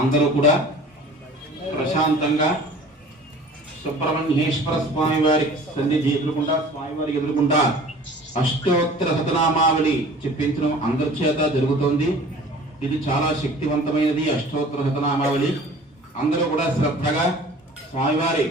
అందరూ కూడా ప్రశాంతంగా సుబ్రహ్మణ్యేశ్వర స్వామి వారి సన్నిధి స్వామివారికి ఎదురుకుంటా అష్టోత్తర శతనామావళి చెప్పించడం అందరి చేత జరుగుతోంది. ఇది చాలా శక్తివంతమైనది అష్టోత్తర శతనామావళి. అందరూ కూడా శ్రద్ధగా స్వామివారి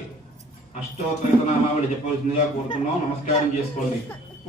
అష్టోత్తర శతనామావళి చెప్పవలసిందిగా కోరుతున్నాం. నమస్కారం చేసుకోండి.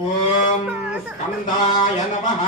ఓం స్కందాయ నమః,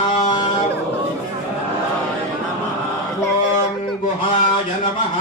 ఓం గుహాయ నమః,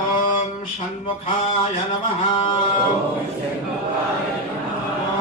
ఓం షణ్ముఖాయ నమః,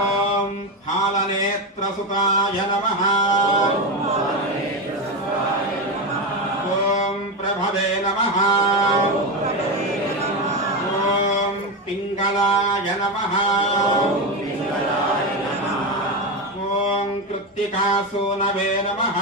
ఓం ఫాలనేత్రసుతాయ నమః, ఓం ప్రభవే నమః, ఓం పింగళాయ నమః, ఓం కృత్తికాసూనవే నమః,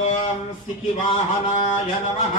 ఓం సికివాహనాయ నమః,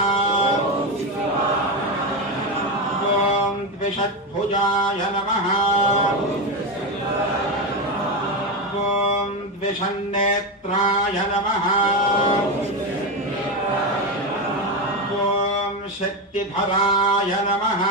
ఓం ద్విషద్భుజాయ నమః, ఓం ద్విషన్నేత్రాయ నమః, ఓం శక్తిధరాయ నమః,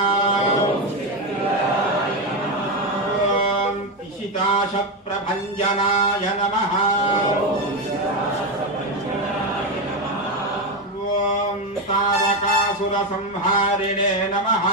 ఓం పిశితాశప్రభంజనాయ నమః, ఓం తారకాసుర సంహారిణే నమః,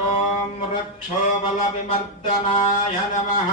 ఓం రక్షోబల విమర్దనాయ నమః,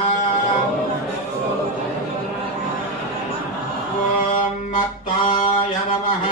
ఓం మత్తాయ నమః,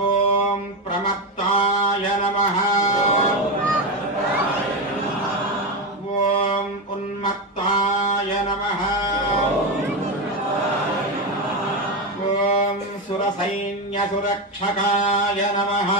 ఓం ప్రమత్తాయ నమః, ఓం ఉన్మత్తాయ నమః, ఓం సురసైన్య సురక్షకాయ నమః,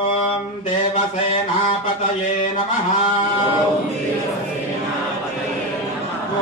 ఓం దేవసేనాపతయే నమః,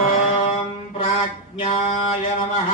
ఓం ప్రాజ్ఞాయ నమః,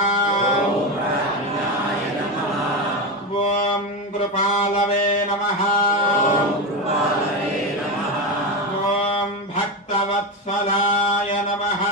ఓం కృపాలవే నమః, ఓం భక్తవత్సలాయ నమః,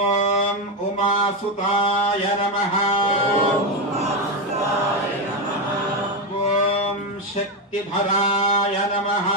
ఓం ఉమాసుతాయ నమః, ఓం శక్తిధరాయ నమః,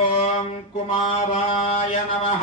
ఓం కుమారాయ నమః,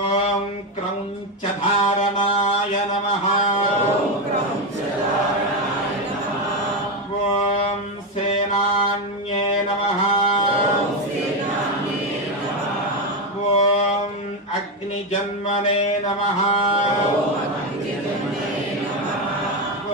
ఓం క్రౌంచధారణాయ నమః, ఓం సేనాన్యే నమః, ఓం అగ్నిజన్మనే నమః,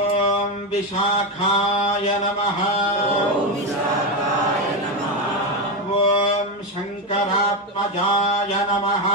ఓం విశాఖాయ నమః, ఓం శంకరాత్మజాయ నమః,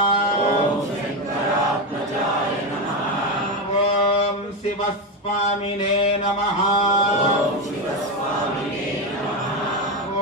ఓం శివస్వామినే నమః,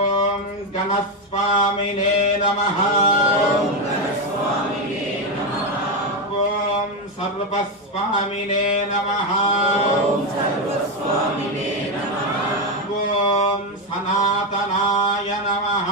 ఓం గణస్వామినే నమః, ఓం సర్వస్వామినే నమః, ఓం సనాతనాయ నమః,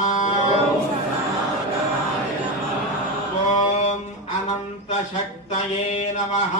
ఓం అనంతశక్తయే నమః,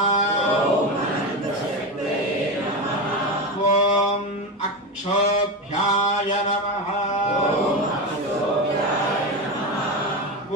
ఓం అక్షోభ్యాయ నమః,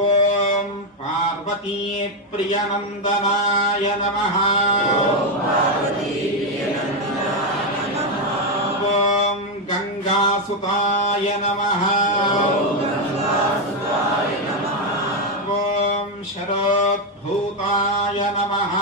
ఓం పార్వతీ ప్రియనందనాయ నమః, ఓం గంగాసుతాయ నమః, ఓం శరోద్భూతాయ నమః,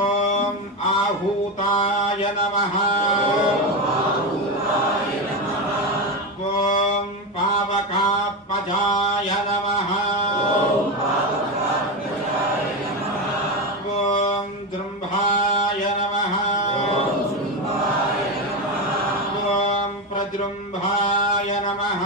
ఓం ఆహూతాయ నమః, ఓం పావకాత్మజాయ నమః, ఓం దృంభాయ నమః, नमः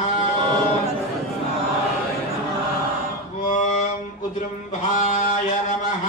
ॐ उद्रुम्भाय नमः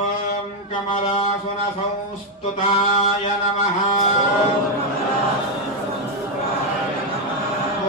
ॐ कमलासुनसंस्तुताय नमः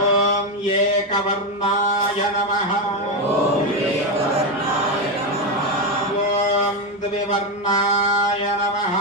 ॐ एकवर्णाय नमः ॐ द्विवर्णाय नमः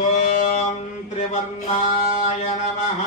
ॐ त्रिवर्णाय नमः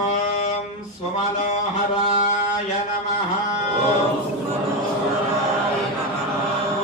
ॐ सुमनोहराय नमः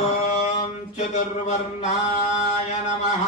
ॐ चतुर्वर्णाय नमः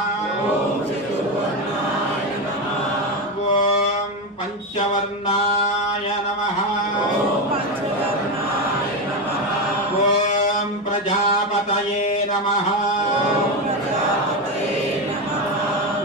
ॐ पंचवर्णाय नमः ॐ प्रजापतये नमः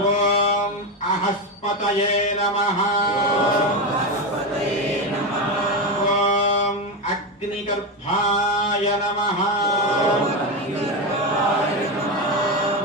ॐ अहस्पतये नमः ॐ अग्निगर्भाय नमः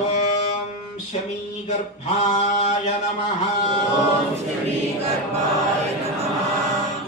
ॐ शमीगर्भाय नमः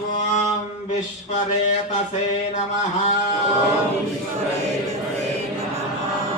ॐ विश्वरेतसे नमः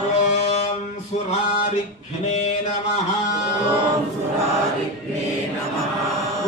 ॐ सुरारिघ्ने नमः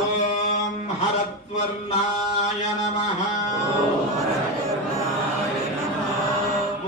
ॐ हरद्वर्णाय नमः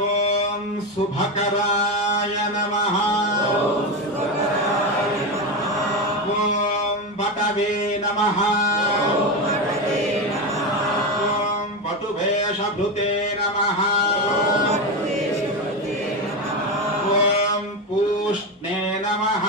ॐ शुभकराय नमः ॐ वटवे नमः ॐ वटुवेशभृते नमः ॐ पूष्णे नमः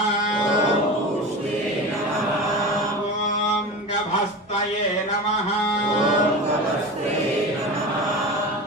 ॐ गभस्तये नमः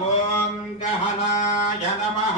ॐ गहनाय नमः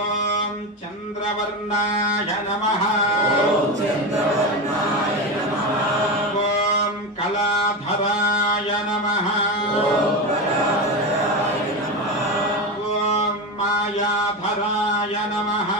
ॐ चन्द्रवर्णाय नमः ॐ कलाधराय नमः ॐ मायाधराय नमः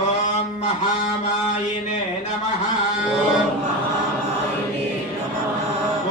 ॐ महामायिने नमः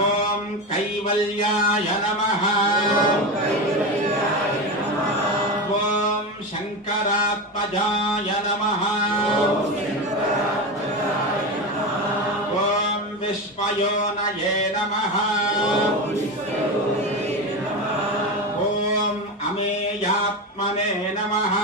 ॐ कैवल्याय नमः ॐ शङ्करात्मजाय नमः ॐ विश्वयोनये नमः ॐ अमेयात्मने नमः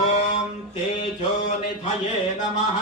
ॐ तेजोनिधये नमः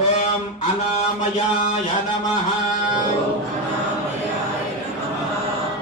ॐ अनामयाय नमः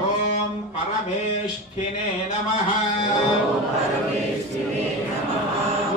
ॐ परमेष्ठिने नमः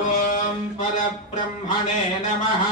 ॐ परब्रह्मणे नमः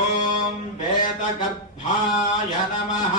ॐ वेदगर्भाय नमः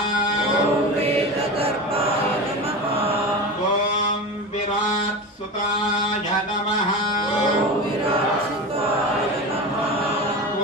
ॐ विराट्सुताय नमः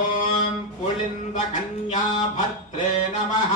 ॐ पुलिन्दकन्याभर्त्रे नमः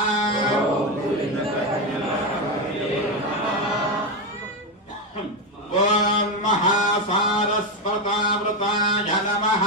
ॐ महासारस्वतावृताय नमः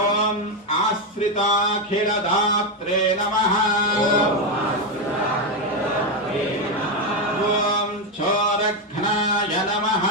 ॐ आश्रिताखिलदात्रे नमः ॐ चोरघ्नाय नमः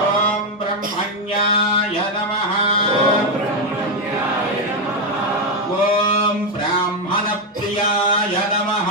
ॐ ब्रह्मण्याय नमः ॐ ब्राह्मणप्रियाय नमः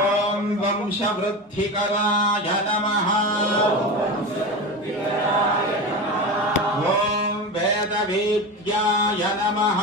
ॐ वंशवृद्धिकराय नमः ॐ वेदवेद्याय नमः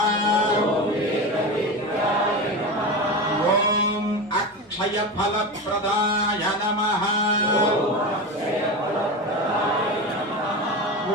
ॐ अक्षयफलप्रदाय नमः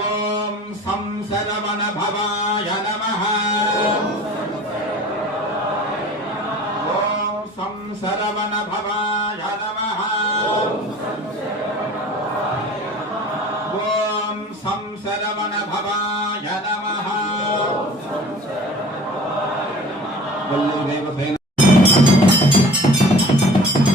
ॐ संसरवनभवाय